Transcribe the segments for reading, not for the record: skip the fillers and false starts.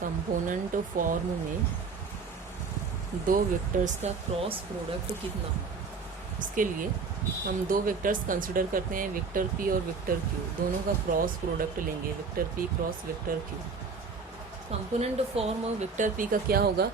Component form में दो vectors का क्रॉस प्रोडक्ट कितना हो, इसके लिए हम दो वेक्टर्स कंसिडर करते हैं, वेक्टर पी और वेक्टर क्यू। दोनों का क्रॉस प्रोडक्ट लेंगे, vector P cross vector Q. Component form of vector P का क्या होगा,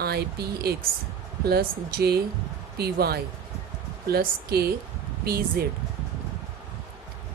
I P X plus J P Y plus K P Z,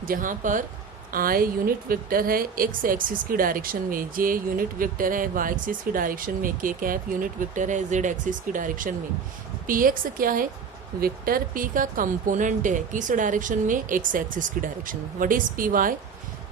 जहाँ पर आई यूनिट वेक्टर है एक्स एक्सिस की डायरेक्शन में, जे यूनिट वेक्टर है वाई एक्सिस की डायरेक्शन में, के कैप यूनिट वेक्टर है जेड एक्सिस की डायरेक्शन में। पी एक्स क्या है, वेक्टर पी का कंपोनेंट है, किस डायरेक्शन में, एक्स एक्सिस की डायरेक्शन में। What is P Y,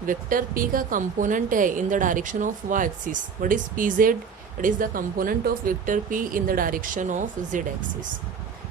vector P का कंपोनेंट है in the direction of Y axis. What is P Z, it is the component of vector P in the direction of Z axis.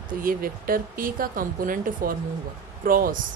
तो ये vector P का component form हुआ। Cross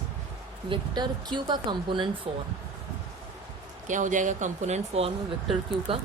vector Q का component form क्या हो जाएगा, component form vector Q का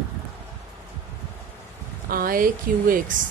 I Q X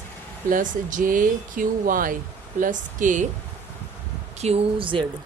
plus J Q Y plus K Q Z,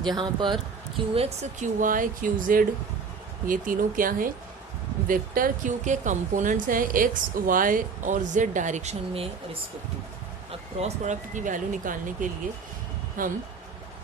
जहाँ पर Q X Q Y Q Z ये तीनों क्या हैं, वेक्टर क्यू के कंपोनेंट्स हैं एक्स वाई और जेड डायरेक्शन में रिस्पेक्टिव। अब क्रॉस प्रोडक्ट की वैल्यू निकालने के लिए हम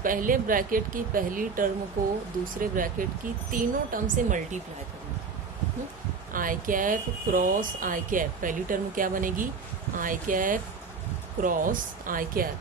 पहले ब्रैकेट की पहली टर्म को दूसरे ब्रैकेट की तीनों टर्म से मल्टीप्लाई करेंगे। I cap cross I cap, पहली टर्म क्या बनेगी, I cap cross I cap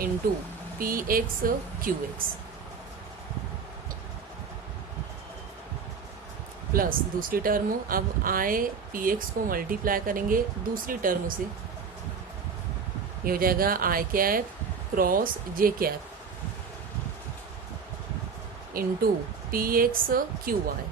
into P X Q X, plus दूसरी टर्म, अब आई पी एक्स को मल्टीप्लाई करेंगे दूसरी टर्म से, ये हो जाएगा I cap cross J cap into P X Q Y,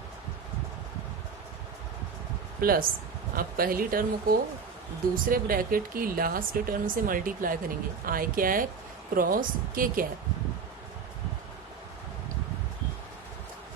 plus अब पहली टर्म को दूसरे ब्रैकेट की लास्ट टर्म से मल्टीप्लाई करेंगे, I cap cross K cap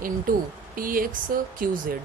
into P X Q Z,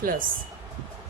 plus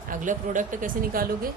अगला प्रोडक्ट कैसे निकालोगे,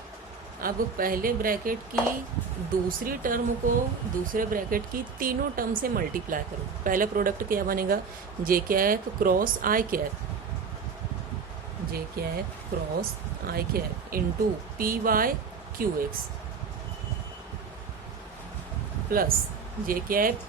अब पहले ब्रैकेट की दूसरी टर्म को दूसरे ब्रैकेट की तीनों टर्म से मल्टीप्लाई करो। पहला प्रोडक्ट क्या बनेगा, J cap cross I cap, J cap cross I cap into P Y Q X, plus J cap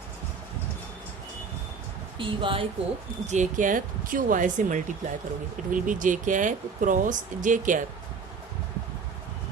P Y को जे कैप क्यू वाई से मल्टीप्लाई करोगे, it will be J cap cross J cap,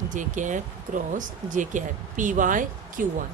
J cap cross J cap P Y Q Y,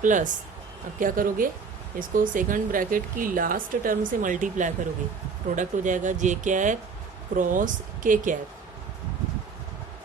plus अब क्या करोगे, इसको second bracket की last term से multiply करोगे, प्रोडक्ट हो जाएगा J cap cross K cap,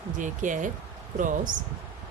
J cap cross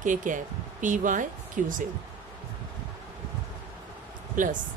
K cap P Y Q Z, plus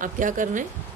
अब क्या करना है,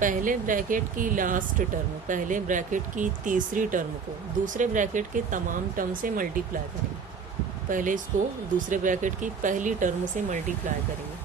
पहले ब्रैकेट की लास्ट टर्म, पहले ब्रैकेट की तीसरी टर्म को दूसरे ब्रैकेट के तमाम टर्म से मल्टीप्लाई करेंगे। पहले इसको दूसरे ब्रैकेट की पहली टर्म से मल्टीप्लाई करेंगे,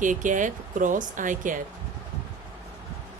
K cap cross I cap,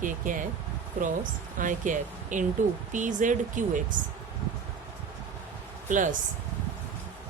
K cap cross I cap into P Z Q X, plus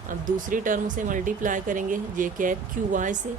अब दूसरी टर्म से मल्टीप्लाई करेंगे जे कैप क्यू वाई से,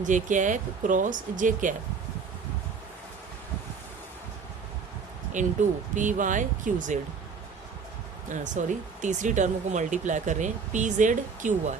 J cap cross J cap into P Y Q Z, sorry तीसरी term को multiply कर रहे हैं, P Z Q Y,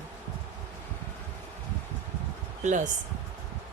plus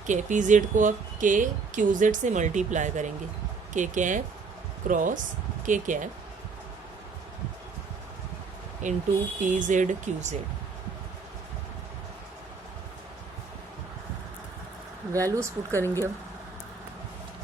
K P Z को अब के क्यू जेड से मल्टीप्लाई करेंगे, K cap cross K cap into P Z Q Z. Values put करेंगे। अब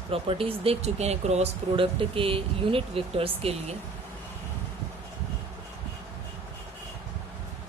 प्रॉपर्टीज देख चुके हैं क्रॉस प्रोडक्ट के यूनिट वेक्टर्स के लिए।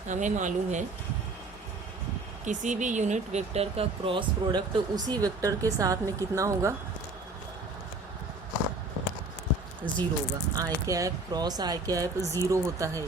हमें मालूम है किसी भी यूनिट वेक्टर का क्रॉस प्रोडक्ट उसी वेक्टर के साथ में कितना होगा, 0 होगा। I cap cross I cap 0 होता है,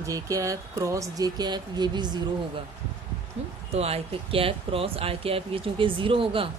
J cap cross J cap ये भी 0 होगा। तो I cap cross I cap ये चूँकि 0 होगा,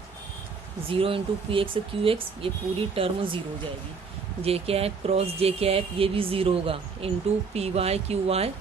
0 into P X Q X ये पूरी टर्म 0 हो जाएगी। J cap cross J cap ये भी 0 होगा, into P Y Q Y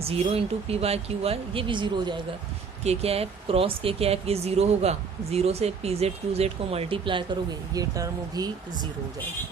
0 into P Y Q Y ये भी 0 हो जाएगा। के कैप क्रॉस के कैप ये ज़ीरो होगा, ज़ीरो से पी जेड क्यू जेड को मल्टीप्लाई करोगे ये टर्म भी ज़ीरो हो जाएगी।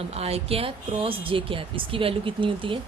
अब आई कैप क्रॉस जे कैप इसकी वैल्यू कितनी होती है,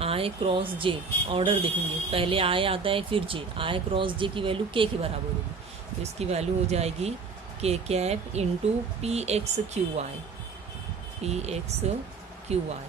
आई क्रॉस जे, ऑर्डर देखेंगे, पहले आई आता है फिर जे, आई क्रॉस जे की वैल्यू के बराबर होगी, तो इसकी वैल्यू हो जाएगी K cap into P X Q Y, P X Q Y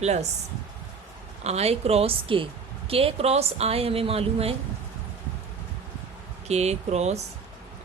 plus I cross K cross I हमें मालूम है, के क्रॉस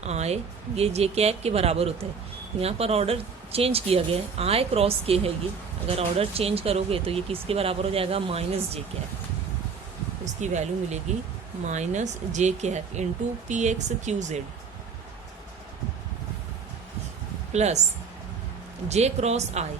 आई ये जे कैप के बराबर होता है। यहाँ पर ऑर्डर चेंज किया गया है, आई क्रॉस के है ये, अगर ऑर्डर चेंज करोगे तो ये किसके बराबर हो जाएगा, माइनस जे कैप, इसकी वैल्यू मिलेगी minus J cap into P X Q Z plus J cross I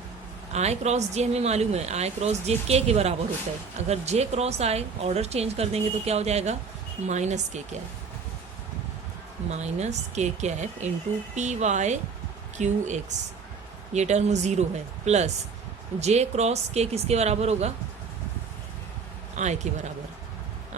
cross J हमें मालूम है, आई क्रॉस जे के बराबर होता है, अगर J cross I order change कर देंगे तो क्या हो जाएगा, minus K cap into P Y Q X, ये टर्म ज़ीरो है, प्लस जे क्रॉस के किसके बराबर होगा, आई के बराबर,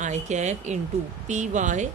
I cap into P Y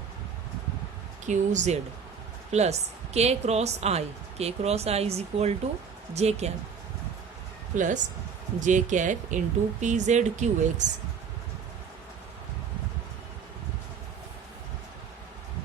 Q Z plus K cross I is equal to J cap plus J cap into P Z Q X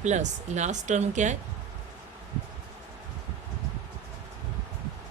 plus last term क्या है,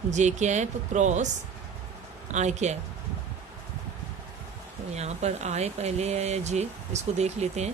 J cap cross I cap, तो यहाँ पर आई पहले है या जे, इसको देख लेते हैं,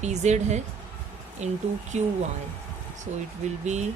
पी जेड है into Q Y, so it will be,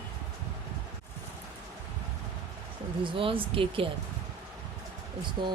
this was K cap, उसको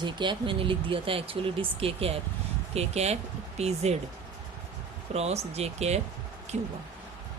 जे कैप मैंने लिख दिया था, actually it is K cap P Z cross J cap Q Y,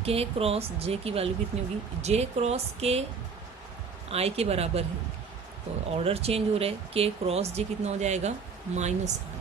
K cross J की वैल्यू कितनी होगी, जे cross के आई के बराबर है, तो ऑर्डर चेंज हो रहा है, के क्रॉस जे कितना हो जाएगा, minus I,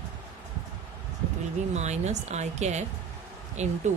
it will be minus I cap into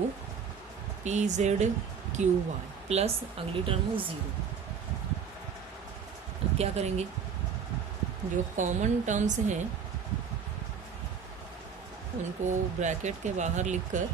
P Z Q Y plus अगली टर्म हो ज़ीरो। अब क्या करेंगे, जो कॉमन टर्म्स हैं उनको ब्रैकेट के बाहर लिखकर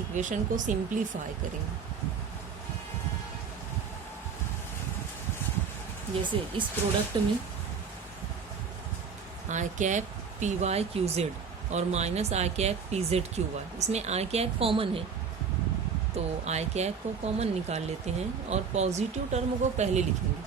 इक्वेशन को सिंप्लीफाई करेंगे। जैसे इस प्रोडक्ट में I cap P Y Q Z और minus I cap P Z Q Y, इसमें आई कैप कॉमन है तो आई कैप को कॉमन निकाल लेते हैं और पॉजिटिव टर्म को पहले लिखेंगे।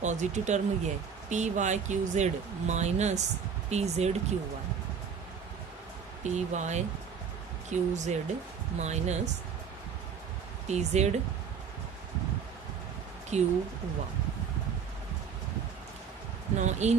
पॉजिटिव टर्म ये है P Y Q Z minus P Z Q Y, P Y Q Z minus P Z Q Y. Now in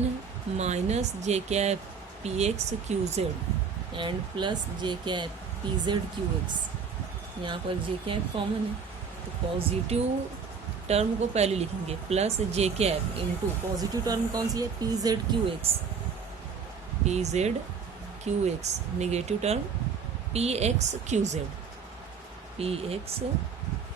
minus j cap px qz and plus j cap pz qx, यहाँ पर j cap common है तो positive term को पहले लिखेंगे plus j cap into positive term कौन सी है, pz qx, negative term px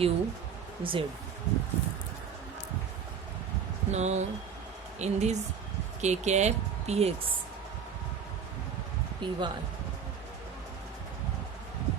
qz। Now in this k cap px py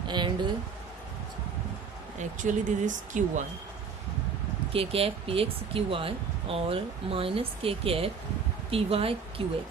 and actually this is qy, k cap px qy और minus k cap py qx,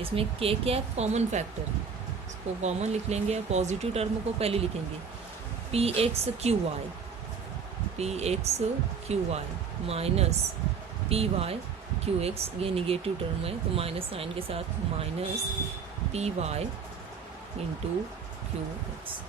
इसमें k cap common factor है, इसको common लिख लेंगे और positive term को पहले लिखेंगे px qy minus P Y Q X, ये निगेटिव टर्म है तो माइनस साइन के साथ minus P Y into Q X.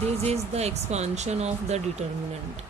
This is the expansion of the determinant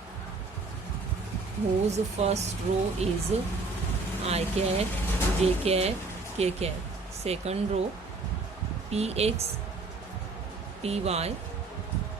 whose first row is I cap, J cap, K cap, second row Px, Py,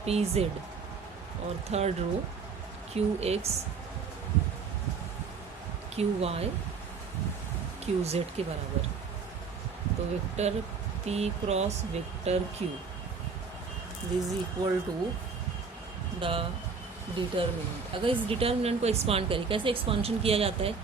Pz और third row Qx, Qy, Qz के बराबर। तो vector P cross vector Q this is equal to the determinant. अगर इस determinant को expand करें, कैसे expansion किया जाता है,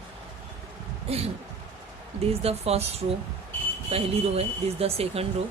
this is the first row, पहली रो है, this the second row,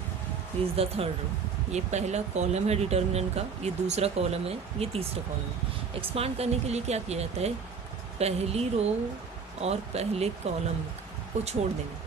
this the third row. ये पहला कॉलम है डिटर्मिनेंट का, ये दूसरा कॉलम है, ये तीसरा कॉलम है। एक्सपांड करने के लिए क्या किया जाता है, पहली रो और पहले कॉलम को छोड़ देंगे।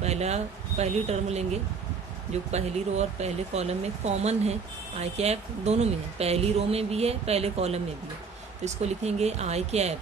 पहली टर्म लेंगे जो पहली रो और पहले कॉलम में कॉमन है, आई कैप दोनों में है, पहली रो में भी है, पहले कॉलम में भी है, तो इसको लिखेंगे आई कैप।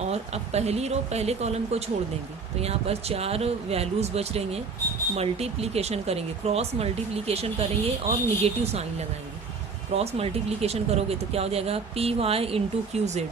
और अब पहली रो पहले कॉलम को छोड़ देंगे, तो यहाँ पर 4 वैल्यूज़ बच रही हैं। मल्टीप्लिकेशन करेंगे, क्रॉस मल्टीप्लिकेशन करेंगे और निगेटिव साइन लगाएंगे। क्रॉस मल्टीप्लिकेशन करोगे तो क्या हो जाएगा, P Y into Q Z,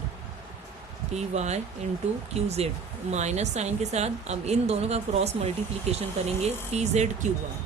P Y into Q Z, minus sign के साथ। अब इन दोनों का क्रॉस मल्टीप्लिकेशन करेंगे, P Z Q Y,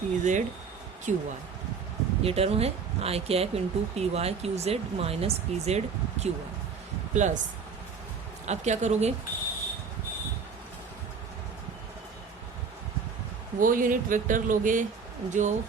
P Z Q Y, ये टर्म है I cap into P Y Q Z minus P Z Q Y plus. अब क्या करोगे, वो यूनिट वेक्टर लोगे जो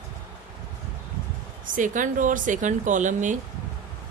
सेकंड रो और सेकंड कॉलम में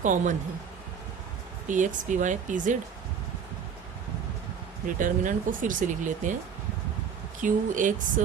कॉमन है, P X P Y P Z. Determinant को फिर से लिख लेते हैं, Q X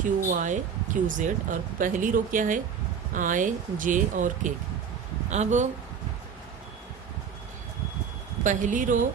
Q Y Q Z, और पहली रो क्या है, आई जे और के। अब पहली रो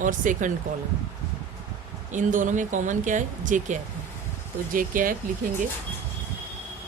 और सेकंड कॉलम, इन दोनों में कॉमन क्या है, जे कैप है, तो जे कैप लिखेंगे।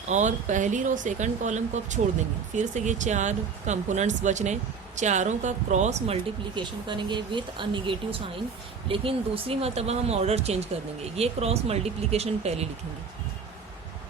और पहली रो सेकंड कॉलम को अब छोड़ देंगे, फिर से ये 4 कंपोनेंट्स बच रहे हैं, चारों का क्रॉस मल्टीप्लिकेशन करेंगे विथ अ निगेटिव साइन, लेकिन दूसरी मरतबा हम ऑर्डर चेंज कर देंगे। ये क्रॉस मल्टीप्लिकेशन पहले लिखेंगे,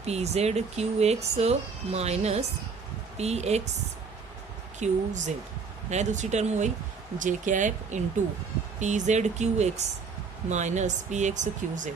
P Z Q X minus P X Q Z है, दूसरी टर्म वही J cap into P Z Q X minus P X Q Z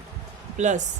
plus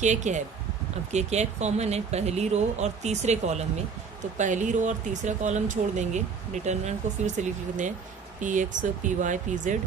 K cap. अब के कैप कॉमन है पहली रो और तीसरे कॉलम में, तो पहली रो और तीसरा कॉलम छोड़ देंगे। डिटर्मिनेंट को फिर से लिख लेते हैं, P X P Y P Z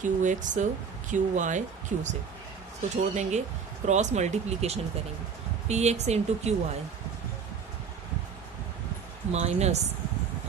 Q X Q Y Q Z, इसको छोड़ देंगे, क्रॉस मल्टीप्लिकेशन करेंगे, P X into Q Y minus,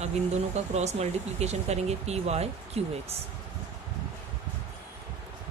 अब इन दोनों का क्रॉस मल्टीप्लिकेशन करेंगे, पी वाई क्यू एक्स।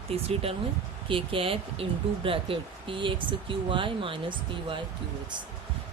तीसरी टर्म है K cap into bracket P X Q Y minus P Y Q X.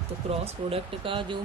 तो क्रॉस प्रोडक्ट का जो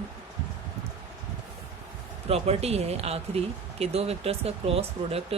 प्रॉपर्टी है आखिरी कि दो वेक्टर्स का क्रॉस प्रोडक्ट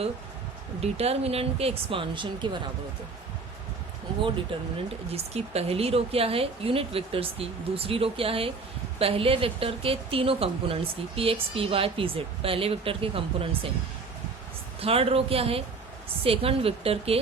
डिटर्मिनेंट के एक्सपांशन के बराबर होते हैं। वो डिटर्मिनेंट जिसकी पहली रो क्या है, यूनिट वेक्टर्स की, दूसरी रो क्या है, पहले वेक्टर के तीनों कंपोनेंट्स की, P X P Y P Z पहले वेक्टर के कंपोनेंट्स हैं। थर्ड रो क्या है, सेकंड वेक्टर के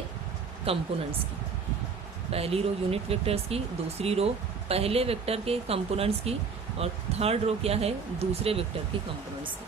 कंपोनेंट्स की, पहली रो यूनिट वेक्टर्स की, दूसरी रो पहले वेक्टर के कंपोनेंट्स की, और थर्ड रो क्या है, दूसरे वेक्टर के कंपोनेंट्स की।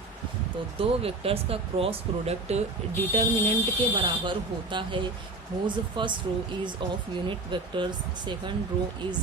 तो दो वेक्टर्स का क्रॉस प्रोडक्ट डिटर्मिनेंट के बराबर होता है, whose first row is of unit vectors, second row is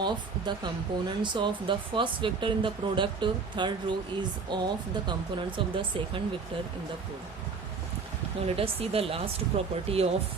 of the components of the first vector in the product, third row is of the components of the second vector in the product. Now let us see the last property of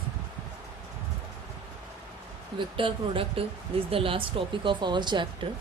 vector product. This is the last topic of our chapter.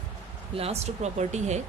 Last property है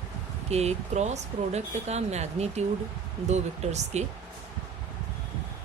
कि cross product का magnitude दो vectors के,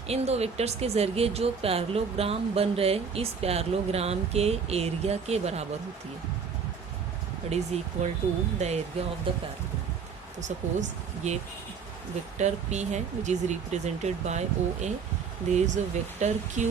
इन दो vectors के ज़रिए जो parallelogram बन रहे, इस पैरेललोग्राम के एरिया के बराबर होती है। It is equal to the area of the parallelogram. तो सपोज ये वेक्टर P है which is represented by OA, there is a vector Q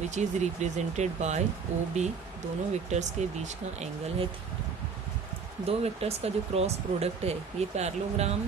which is represented by OB, दोनों वेक्टर्स के बीच का एंगल है। दो वेक्टर्स का जो क्रॉस प्रोडक्ट है ये पैरेललोग्राम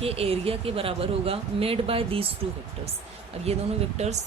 के एरिया के बराबर होगा made by these two vectors. अब ये दोनों वेक्टर्स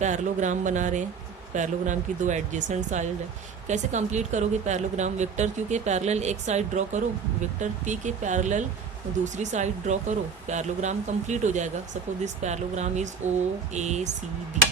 पैरेललोग्राम बना रहे हैं, पैरेललोग्राम की दो एडजेसेंट साइड है। कैसे कंप्लीट करोगे पैरेललोग्राम, वेक्टर क्यू के पैरेलल एक साइड ड्रॉ करो, वेक्टर पी के पैरेलल दूसरी साइड ड्रॉ करो, पैरेललोग्राम कंप्लीट हो जाएगा। Suppose this parallelogram is OACB,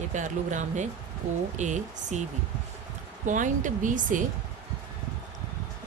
ये पैरेललोग्राम है OACB। पॉइंट बी से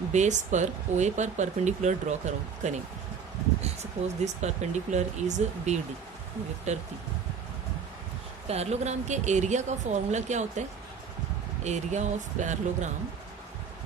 बेस पर OA पर परपेंडिकुलर ड्रॉ करेंगे। Suppose this perpendicular is BD, vector P। Parallelogram के एरिया का फॉर्मूला क्या होता है, area of parallelogram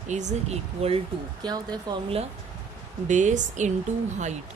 is equal to, क्या होता है formula, base into height,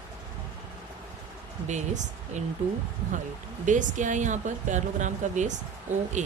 base into height. Base क्या है यहाँ पर, पैरेललोग्राम का बेस OA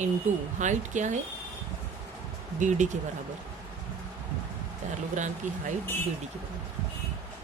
इंटू हाइट क्या है, BD के बराबर। पैरेललोग्राम की हाइट BD के बराबर।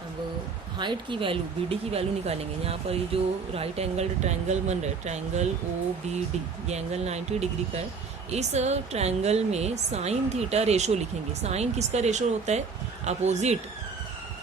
अब हाइट की वैल्यू, BD की वैल्यू निकालेंगे। यहाँ पर ये जो राइट एंगल ट्रायंगल बन रहा है, ट्रायंगल OBD, ये एंगल 90 डिग्री का है। इस ट्रायंगल में साइन थीटा रेशो लिखेंगे। साइन किसका रेशो होता है, opposite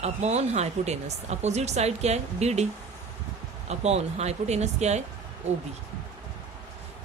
upon hypotenuse. Opposite side क्या है, BD, अपॉन हाइपोटेनस क्या है, OB।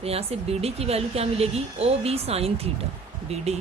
तो यहाँ से BD की वैल्यू क्या मिलेगी, OB sine theta. BD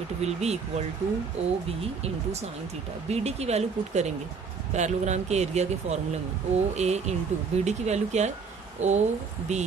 it will be equal to OB into sine theta. BD की वैल्यू पुट करेंगे पैरेललोग्राम के एरिया के फॉर्मूले में, OA इंटू BD की वैल्यू क्या है, OB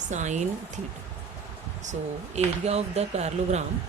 sine theta. So area of the parallelogram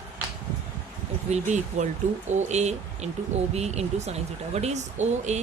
it will be equal to OA into OB into sin theta. What is OA?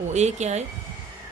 OA क्या है,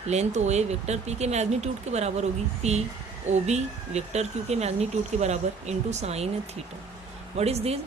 लेंथ OA वेक्टर P के magnitude के बराबर होगी, P OB vector Q के magnitude के बराबर into sine theta. What is this?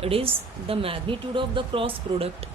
It is the magnitude of the cross product.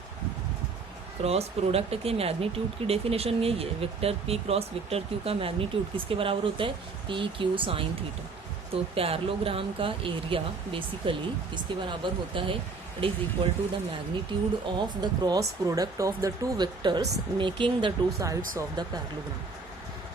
Cross product के मैग्नीट्यूड की डेफिनेशन यही है, vector P cross vector Q का मैग्नीट्यूड किसके बराबर होता है, PQ साइन थीटा। तो पैरेललोग्राम का एरिया बेसिकली किसके बराबर होता है, it is equal to the magnitude of the cross product of the two vectors making the two sides of the parallelogram.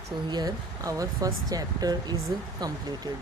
So here our first chapter is completed.